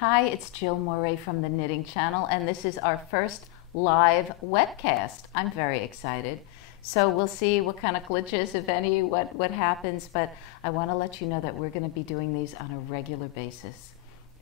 Hi, it's Jill Moray from the Knitting Channel, and this is our first live webcast. I'm very excited. So we'll see what kind of glitches, if any, what happens, but I want to let you know that we're going to be doing these on a regular basis.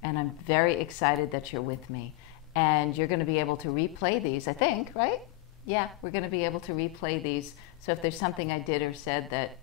And I'm very excited that you're with me. And you're going to be able to replay these, I think, right? Yeah, we're going to be able to replay these. So if there's something I did or said that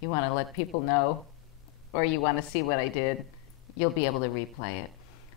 you want to let people know, or you want to see what I did, you'll be able to replay it.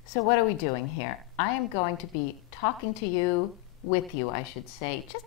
So what are we doing here? I am going to be talking to you, with you, I should say. Just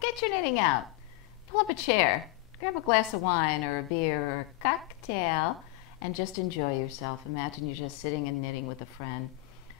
get your knitting out. Pull up a chair, grab a glass of wine or a beer or a cocktail, and just enjoy yourself. Imagine you're just sitting and knitting with a friend.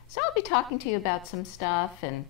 So I'll be talking to you about some stuff and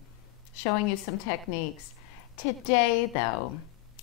showing you some techniques. Today, though,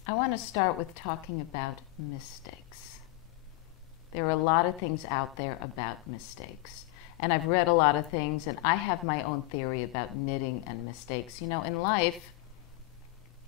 I want to start with talking about mistakes. There are a lot of things out there about mistakes. And I've read a lot of things, and I have my own theory about knitting and mistakes. You know, in life,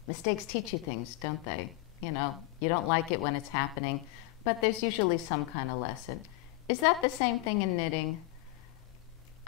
mistakes teach you things, don't they? You know, you don't like it when it's happening, but there's usually some kind of lesson. Is that the same thing in knitting?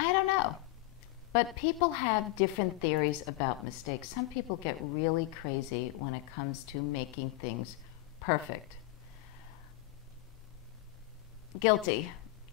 I don't know. But people have different theories about mistakes. Some people get really crazy when it comes to making things perfect. Guilty.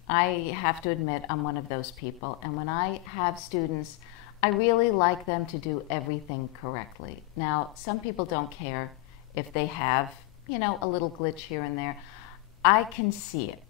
I have to admit I'm one of those people, and when I have students, I really like them to do everything correctly. Now, some people don't care if they have, you know, a little glitch here and there. I can see it.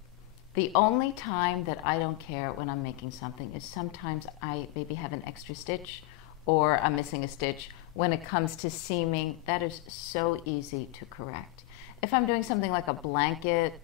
The only time that I don't care when I'm making something is sometimes I maybe have an extra stitch or I'm missing a stitch. When it comes to seaming, that is so easy to correct. If I'm doing something like a blanket,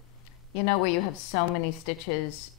you know, where you have so many stitches,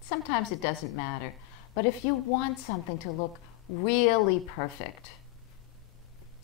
sometimes it doesn't matter. But if you want something to look really perfect,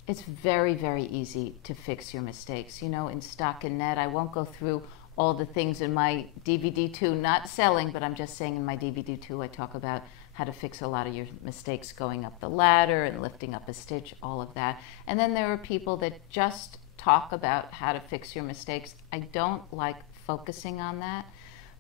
it's very, very easy to fix your mistakes. You know, in stockinette, I won't go through all the things in my DVD 2, not selling, but I'm just saying in my DVD 2, I talk about how to fix a lot of your mistakes going up the ladder and lifting up a stitch, all of that. And then there are people that just talk about how to fix your mistakes. I don't like focusing on that,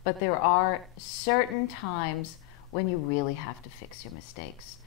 but there are certain times when you really have to fix your mistakes.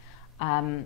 The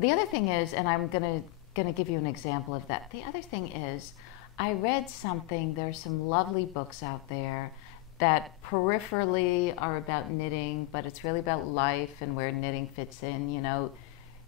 other thing is, and I'm gonna give you an example of that. The other thing is, I read something, there's some lovely books out there that peripherally are about knitting, but it's really about life and where knitting fits in. You know,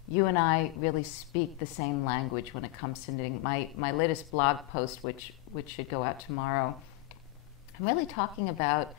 you and I really speak the same language when it comes to knitting. My latest blog post, which should go out tomorrow, I'm really talking about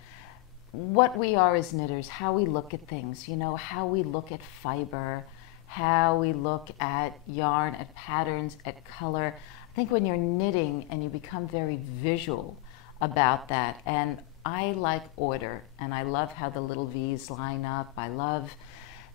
what we are as knitters, how we look at things, you know, how we look at fiber, how we look at yarn, at patterns, at color. I think when you're knitting and you become very visual about that, and I like order, and I love how the little V's line up. I love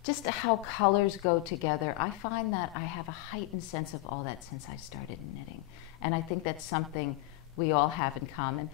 just how colors go together. I find that I have a heightened sense of all that since I started knitting. And I think that's something we all have in common.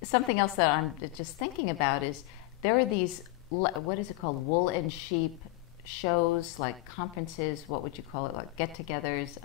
Something else that I'm just thinking about is there are these, what is it called, wool and sheep shows, like conferences, what would you call it, like get-togethers,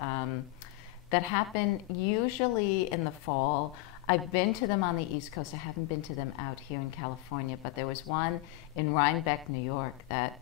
that happen usually in the fall. I've been to them on the East Coast. I haven't been to them out here in California, but there was one in Rhinebeck, New York, that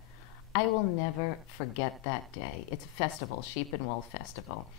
I will never forget that day. It's a festival, Sheep and Wool Festival.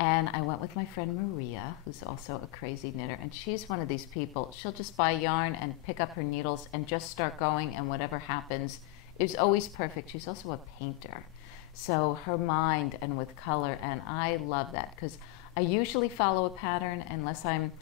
And I went with my friend Maria, who's also a crazy knitter, and she's one of these people. She'll just buy yarn and pick up her needles and just start going, and whatever happens is always perfect. She's also a painter. So her mind and with color, and I love that because I usually follow a pattern unless I'm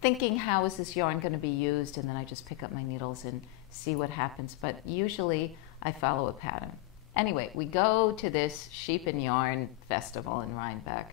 thinking how is this yarn going to be used, and then I just pick up my needles and see what happens. But usually I follow a pattern. Anyway, we go to this Sheep and Yarn Festival in Rhinebeck.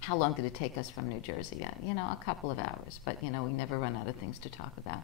How long did it take us from New Jersey? You know, a couple of hours, but you know, we never run out of things to talk about.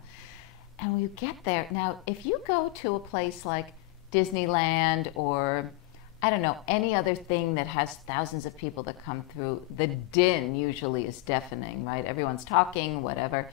And we get there. Now, if you go to a place like Disneyland or, I don't know, any other thing that has thousands of people that come through, the din usually is deafening, right? Everyone's talking, whatever.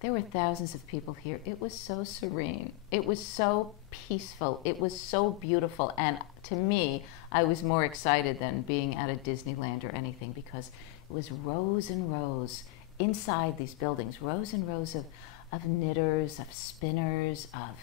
There were thousands of people here. It was so serene. It was so peaceful. It was so beautiful. And to me, I was more excited than being at a Disneyland or anything because it was rows and rows inside these buildings, rows and rows of knitters, of spinners, of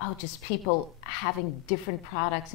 oh, just people having different products,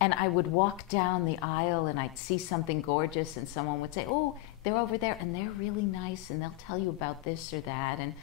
and I would walk down the aisle and I'd see something gorgeous and someone would say, oh, they're over there and they're really nice and they'll tell you about this or that. And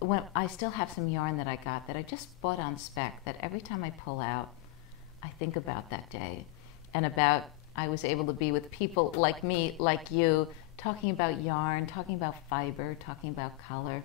when I still have some yarn that I got that I just bought on spec, that every time I pull out, I think about that day and about I was able to be with people like me, like you, talking about yarn, talking about fiber, talking about color.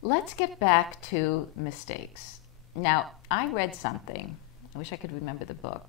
Let's get back to mistakes. Now, I read something, I wish I could remember the book,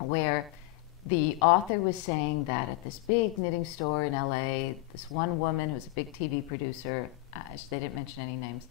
where the author was saying that at this big knitting store in LA, this one woman who's a big TV producer, they didn't mention any names,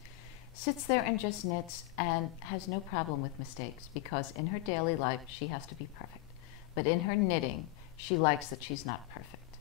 sits there and just knits and has no problem with mistakes because in her daily life, she has to be perfect. But in her knitting, she likes that she's not perfect.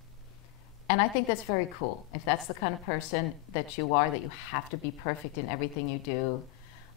And I think that's very cool. If that's the kind of person that you are, that you have to be perfect in everything you do.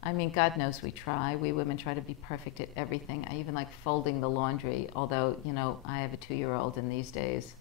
I mean, God knows we try. We women try to be perfect at everything. I even like folding the laundry, although, you know, I have a 2-year-old and these days,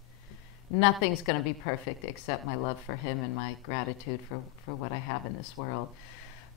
nothing's going to be perfect except my love for him and my gratitude for what I have in this world.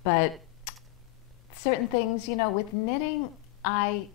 But certain things, you know, with knitting, I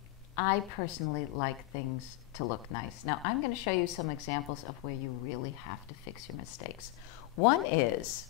personally like things to look nice. Now, I'm going to show you some examples of where you really have to fix your mistakes. One is,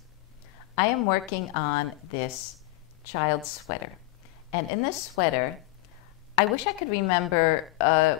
I am working on this child's sweater. And in this sweater, I wish I could remember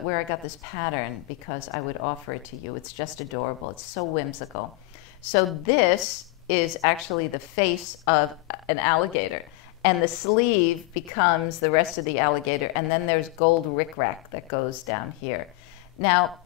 where I got this pattern because I would offer it to you. It's just adorable. It's so whimsical. So this is actually the face of an alligator. And the sleeve becomes the rest of the alligator, and then there's gold rickrack that goes down here. Now,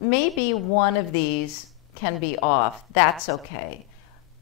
maybe one of these can be off. That's okay.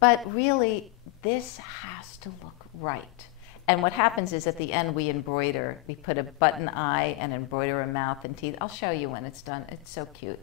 But really, this has to look right. And what happens is at the end we embroider. We put a button eye and embroider a mouth and teeth. I'll show you when it's done. It's so cute.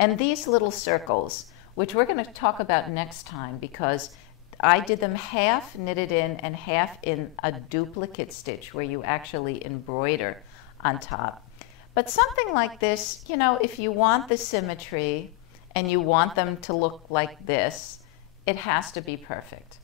And these little circles, which we're going to talk about next time because I did them half knitted in and half in a duplicate stitch where you actually embroider on top. But something like this, you know, if you want the symmetry and you want them to look like this, it has to be perfect.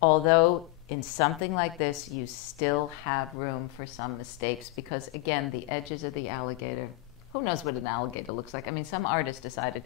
Although in something like this, you still have room for some mistakes because, again, the edges of the alligator, who knows what an alligator looks like? I mean, some artist decided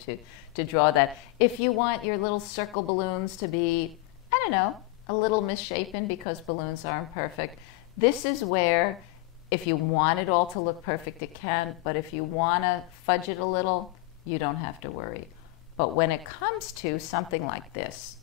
to draw that. If you want your little circle balloons to be, I don't know, a little misshapen because balloons aren't perfect, this is where, if you want it all to look perfect, it can, but if you want to fudge it a little, you don't have to worry. But when it comes to something like this,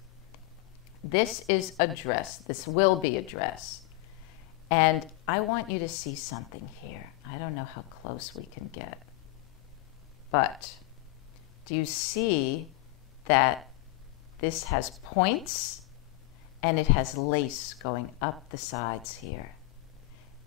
this is a dress. This will be a dress. And I want you to see something here. I don't know how close we can get. But do you see that this has points and it has lace going up the sides here?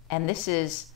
And this is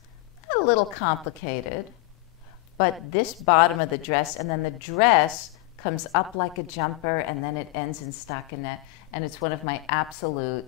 a little complicated, but this bottom of the dress, and then the dress comes up like a jumper and then it ends in stockinette. And it's one of my absolute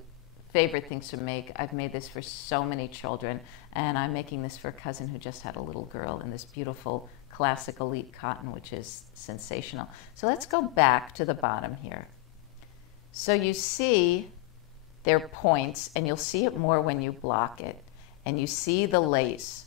favorite things to make. I've made this for so many children, and I'm making this for a cousin who just had a little girl in this beautiful classic elite cotton, which is sensational. So let's go back to the bottom here. So you see there are points, and you'll see it more when you block it, and you see the lace.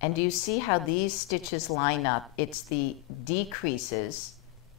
And do you see how these stitches line up? It's the decreases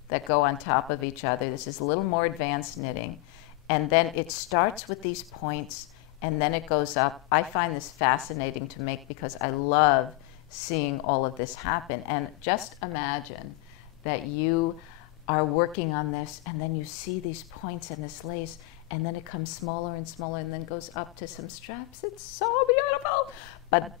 that go on top of each other. This is a little more advanced knitting. And then it starts with these points and then it goes up. I find this fascinating to make because I love seeing all of this happen. And just imagine that you are working on this and then you see these points and this lace and then it comes smaller and smaller and then goes up to some straps. It's so beautiful. But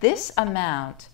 this amount,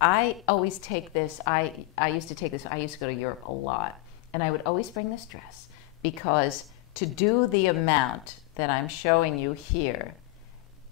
I always take this, I used to take this, I used to go to Europe a lot, and I would always bring this dress because to do the amount that I'm showing you here,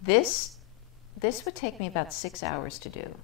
this would take me about 6 hours to do.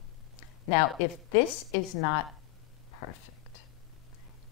Now, if this is not perfect,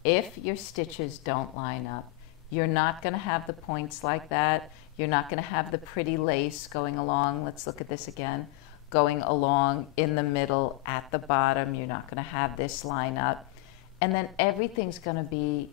if your stitches don't line up, you're not going to have the points like that, you're not going to have the pretty lace going along, let's look at this again, going along in the middle at the bottom. You're not going to have this line up. And then everything's going to be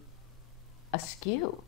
askew.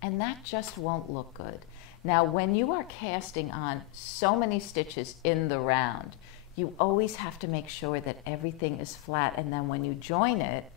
And that just won't look good. Now, when you are casting on so many stitches in the round, you always have to make sure that everything is flat. And then when you join it,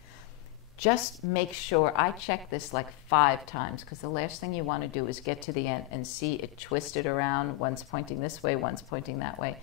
just make sure, I check this like 5 times, because the last thing you want to do is get to the end and see it twisted around. One's pointing this way, one's pointing that way.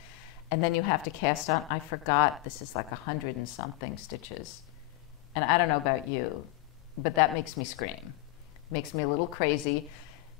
And then you have to cast on. I forgot this is like 100 and something stitches. And I don't know about you, but that makes me scream. Makes me a little crazy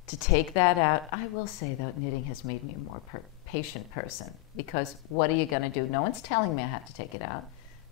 to take that out. I will say though, knitting has made me a more patient person, because what are you going to do? No one's telling me I have to take it out,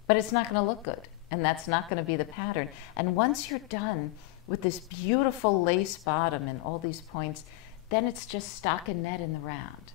but it's not going to look good. And that's not going to be the pattern. And once you're done with this beautiful lace bottom and all these points, then it's just stockinette in the round.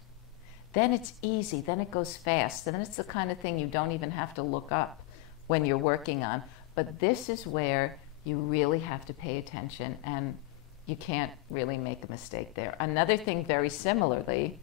Then it's easy, then it goes fast. And then it's the kind of thing you don't even have to look up when you're working on. But this is where you really have to pay attention, and you can't really make a mistake there. Another thing very similarly,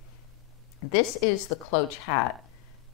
this is the cloche hat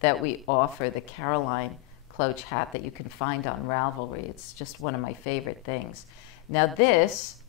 that we offer, the Caroline cloche hat that you can find on Ravelry. It's just one of my favorite things. Now this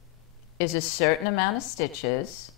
is a certain amount of stitches,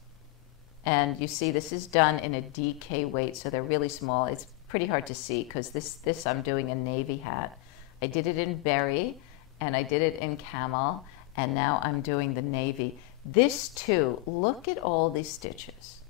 and you see this is done in a DK weight, so they're really small. It's pretty hard to see because this I'm doing a navy hat. I did it in berry and I did it in camel, and now I'm doing the navy. This too, look at all these stitches.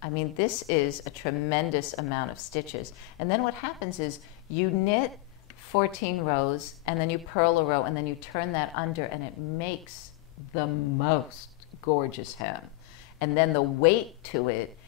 I mean, this is a tremendous amount of stitches. And then what happens is you knit 14 rows and then you purl a row and then you turn that under, and it makes the most gorgeous hem. And then the weight to it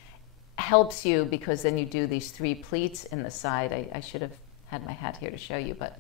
helps you, because then you do these 3 pleats in the side. I should have had my hat here to show you, but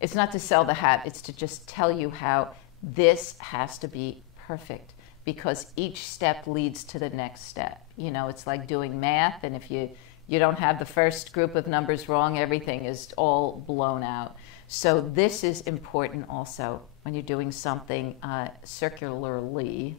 it's not to sell the hat, it's to just tell you how this has to be perfect, because each step leads to the next step. You know, it's like doing math, and if you don't have the first group of numbers wrong, everything is all blown out. So this is important also when you're doing something circularly,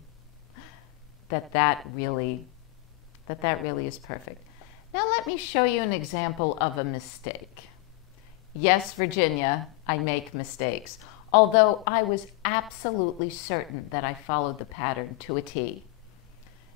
that really is perfect. Now let me show you an example of a mistake. Yes, Virginia, I make mistakes, although I was absolutely certain that I followed the pattern to a T.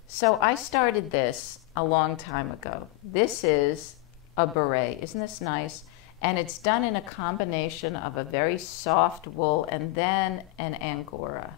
So I started this a long time ago. This is a beret. Isn't this nice? And it's done in a combination of a very soft wool and then an angora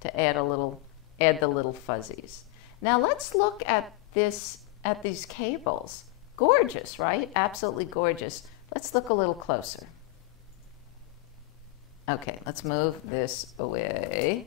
to add the little fuzzies. Now let's look at these cables. Gorgeous, right? Absolutely gorgeous. Let's look a little closer. Okay, let's move this away.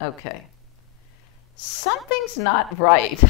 Okay. Something's not right.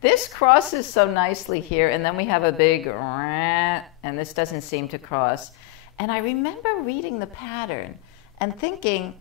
This crosses so nicely here, and then we have a big and this doesn't seem to cross. And I remember reading the pattern and thinking,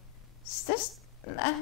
that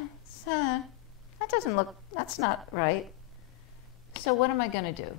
doesn't look, that's not right. So what am I going to do?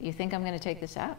You think I'm going to take this out?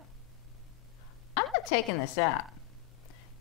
I'm not taking this out.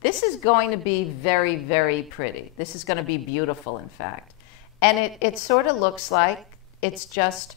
This is going to be very, very pretty. This is going to be beautiful, in fact. And it sort of looks like it's just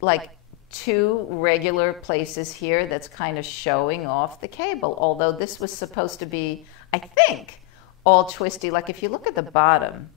like 2 regular places here that's kind of showing off the cable, although this was supposed to be, I think, all twisty. Like if you look at the bottom,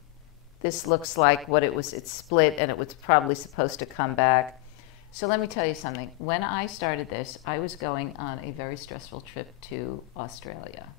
this looks like what it's split, and it was probably supposed to come back. So let me tell you something. When I started this, I was going on a very stressful trip to Australia.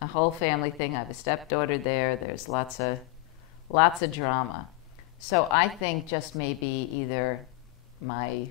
A whole family thing. I have a stepdaughter there. There's lots of drama. So I think just maybe either my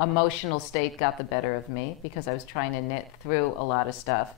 emotional state got the better of me, because I was trying to knit through a lot of stuff.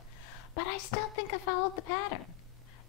But I still think I followed the pattern.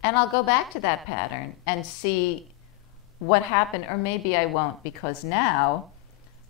And I'll go back to that pattern and see what happened, or maybe I won't, because now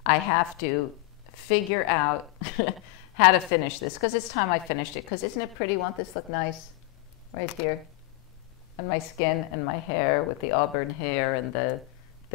I have to figure out how to finish this, because it's time I finished it. Because isn't it pretty? Won't this look nice right here? And my skin and my hair with the auburn hair and the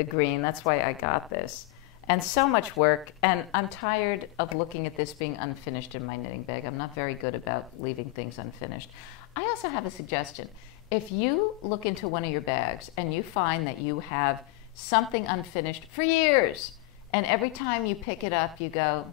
green. That's why I got this. And so much work. And I'm tired of looking at this being unfinished in my knitting bag. I'm not very good about leaving things unfinished. I also have a suggestion. If you look into one of your bags and you find that you have something unfinished for years, and every time you pick it up, you go,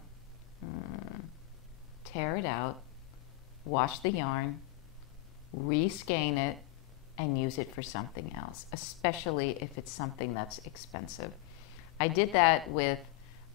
tear it out, wash the yarn, reskein it, and use it for something else, especially if it's something that's expensive. I did that with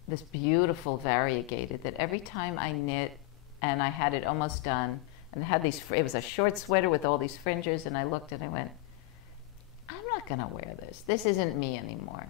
this beautiful variegated that every time I knit and I had it almost done, and it had these, it was a short sweater with all these fringes, and I looked and I went, I'm not gonna wear this. This isn't me anymore.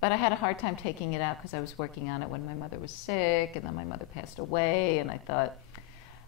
But I had a hard time taking it out because I was working on it when my mother was sick, and then my mother passed away, and I thought,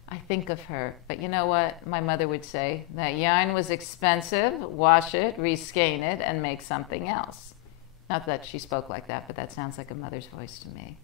I think of her. But you know what? My mother would say, that yarn was expensive, wash it, reskein it, and make something else. Not that she spoke like that, but that sounds like a mother's voice to me.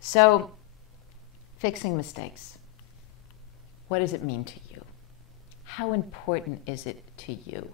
So, fixing mistakes. What does it mean to you? How important is it to you?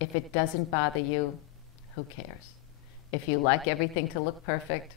If it doesn't bother you, who cares? If you like everything to look perfect,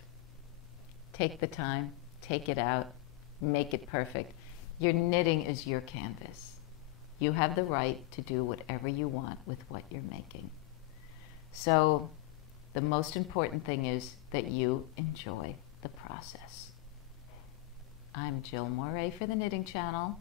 take the time, take it out, make it perfect. Your knitting is your canvas. You have the right to do whatever you want with what you're making. So the most important thing is that you enjoy the process. I'm Jill Moray for the Knitting Channel.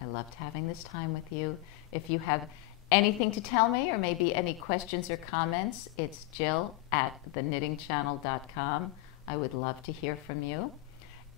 I loved having this time with you. If you have anything to tell me, or maybe any questions or comments, it's jill@thenittingchannel.com. I would love to hear from you.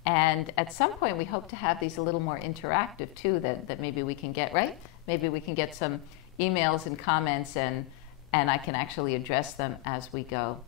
And at some point, we hope to have these a little more interactive too, that maybe we can get, right? Maybe we can get some emails and comments, and I can actually address them as we go.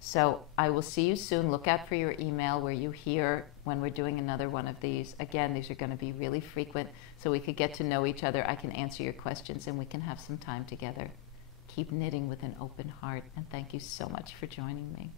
So I will see you soon. Look out for your email where you hear when we're doing another one of these. Again, these are going to be really frequent, so we could get to know each other. I can answer your questions, and we can have some time together. Keep knitting with an open heart, and thank you so much for joining me.